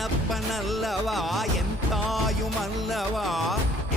என்னப்பனல்லவா என் தாயுமல்லவா,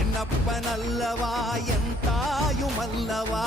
என்னப்பனல்லவா என் தாயுமல்லவா,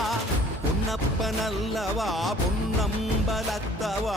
பொன்னப்பனல்லவா பொன்னம்பலத்தவா,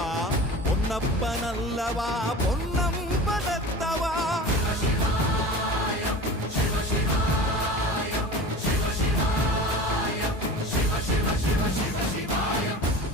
பொன்னப்பனல்லவா பொன்னம்பலத்தவா.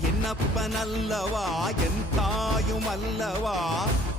என்னப்பனல்லவா என் தாயுமல்லவா,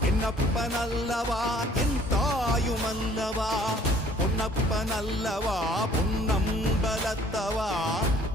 என்னப்பனல்லவா என் தாயுமல்லவா, பொன்னப்பனல்லவா பொன்னம்பலத்தவா,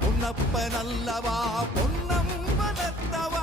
பொன்னப்பனல்லவா பொன்னம்பலத்தவா.